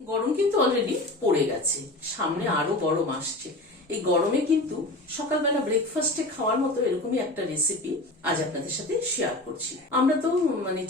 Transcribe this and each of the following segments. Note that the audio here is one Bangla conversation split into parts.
গরম কিন্তু অলরেডি পড়ে গেছে, সামনে আরো গরম আসছে। এই গরমে কিন্তু সকালবেলা ব্রেকফাস্টে খাওয়ার মতো এরকমই একটা রেসিপি আজ আপনাদের সাথে শেয়ার করছি। আমরা তো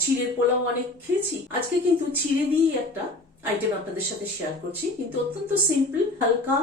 চিড়ের পোলাও অনেক খেয়েছি, আজকে কিন্তু চিড়ে দিয়ে একটা আইটেম আপনাদের সাথে শেয়ার করছি, কিন্তু অত্যন্ত সিম্পল, হালকা,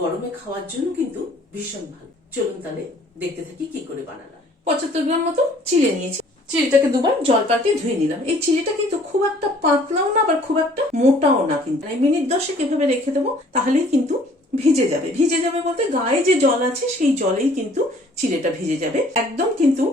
গরমে খাওয়ার জন্য কিন্তু ভীষণ ভালো। চলুন তাহলে দেখতে থাকি কি করে বানালাম। 75 গ্রাম মতো চিড়ে নিয়েছি। চিড়েটাকে দুবার জল পাল্টে ধুয়ে নিলাম। এই চিড়েটা কিন্তু খুব একটা পাতলাও না, আবার খুব একটা মোটাও না, কিন্তু মিনিট 10 এভাবে রেখে দেবো, তাহলেই কিন্তু ভিজে যাবে। ভিজে যাবে বলতে গায়ে যে জল আছে সেই জলেই কিন্তু চিড়েটা ভিজে যাবে, একদম কিন্তু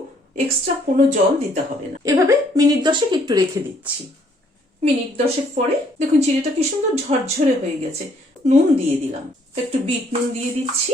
এক্সট্রা কোনো জল দিতে হবে না। এভাবে মিনিট 10 একটু রেখে দিচ্ছি। মিনিট 10 পরে দেখুন চিড়েটা কি সুন্দর ঝরঝরে হয়ে গেছে। নুন দিয়ে দিলাম, একটু বিট নুন দিয়ে দিচ্ছি,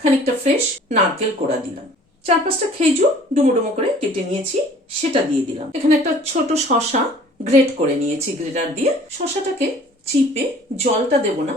খানিকটা ফ্রেশ নারকেল কোড়া দিলাম, 4-5টা খেজুর ডুমো ডুমো করে কেটে নিয়েছি সেটা দিয়ে দিলাম। এখানে একটা ছোট শসা গ্রেট করে নিয়েছি গ্রেটার দিয়ে। শসাটাকে চিপে, জলটা দেব না,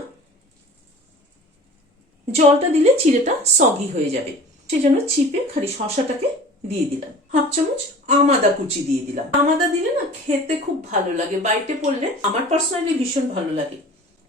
জলটা দিলে চিড়েটা সগি হয়ে যাবে, সেই জন্য চিপে খালি শসাটাকে দিয়ে দিলাম। 1/2 চামচ আমাদা কুচি দিয়ে দিলাম। আমাদা দিলে না খেতে খুব ভালো লাগে, বাইটে পড়লে আমার পার্সোনালি ভীষণ ভালো লাগে।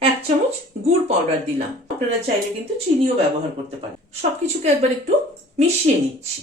1 চামচ গুড় পাউডার দিলাম, আপনারা চাইলে কিন্তু চিনিও ব্যবহার করতে পারেন। সবকিছুকে একবার একটু মিশিয়ে নিচ্ছি,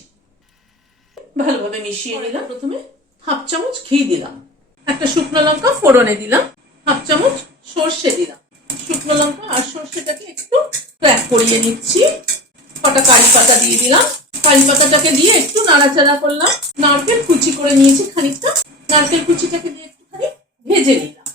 ভালোভাবে মিশিয়ে নিলাম। প্রথমে 1/2 চামচ ঘি দিলাম, একটা শুকনো লঙ্কা ফোড়নে দিলাম, 1/2 চামচ সর্ষে দিলাম। শুকনো লঙ্কা আর সর্ষেটাকে একটু ক্র্যাক করিয়ে নিচ্ছি। কটা কারি পাতা দিয়ে দিলাম, কারি পাতাটাকে দিয়ে একটু নাড়াচাড়া করলাম। নারকেল কুচি করে নিয়েছি খানিকটা, নারকেল কুচিটাকে দিয়ে একটুখানি ভেজে নিলাম।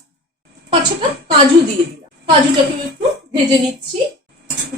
5-6টা কাজু দিয়ে দিলাম, কাজুটাকে একটু ভেজে নিচ্ছি।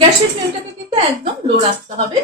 গ্যাসের ফ্লেমটাকে কিন্তু একদম লো রাখতে হবে।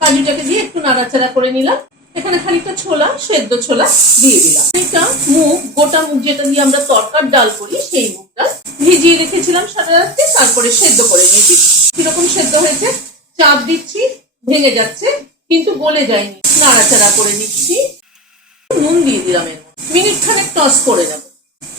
কাজুটাকে দিয়ে একটু নাড়াচাড়া করে নিলাম। এখানে খানিকটা ছোলা, সেদ্ধ ছোলা দিয়ে দিলাম। খানিকটা মুগ, গোটা মুগ যেটা দিয়ে আমরা তরকার ডাল করি, সেই মুগটা ভিজিয়ে রেখেছিলাম সারা রাত্রে, তারপরে সেদ্ধ করে নিয়েছি। কিরকম সেদ্ধ হয়েছে, চাপ দিচ্ছি, ভেঙে যাচ্ছে কিন্তু গলে যায়নি, নাড়াচাড়া করে নিচ্ছি। নুন দিয়ে দিলাম, এর মিনিট খানেক টস করে নেব।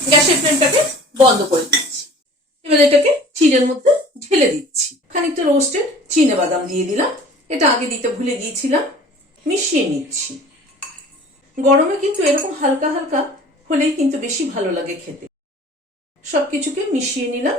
গ্যাসের ফ্লেমটাকে বন্ধ করে দিচ্ছি। এবার এটাকে চিড়ের মধ্যে ঢেলে দিচ্ছি। খানিকটা রোস্টেড চিনে বাদাম দিয়ে দিলাম, এটা আগে দিতে ভুলে গিয়েছিলাম। মিশিয়ে নিচ্ছি। গরমে কিন্তু এরকম হালকা হালকা হলেই কিন্তু বেশি ভালো লাগে খেতে। সবকিছুকে মিশিয়ে নিলাম,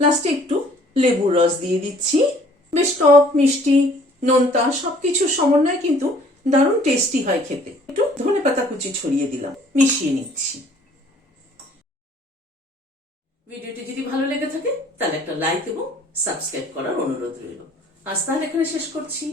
লাস্টে একটু লেবুর রস দিয়ে দিচ্ছি। বেশ টক, মিষ্টি, নোনতা সবকিছুর সমন্বয়ে কিন্তু দারুণ টেস্টি হয় খেতে। একটু ধনেপাতা কুচি ছড়িয়ে দিলাম, মিশিয়ে নিচ্ছি। ভিডিওটি যদি ভালো লেগে থাকে তাহলে একটা লাইক এবং সাবস্ক্রাইব করার অনুরোধ রইল। আজ তাহলে এখানে শেষ করছি।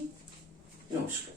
নমস্কার।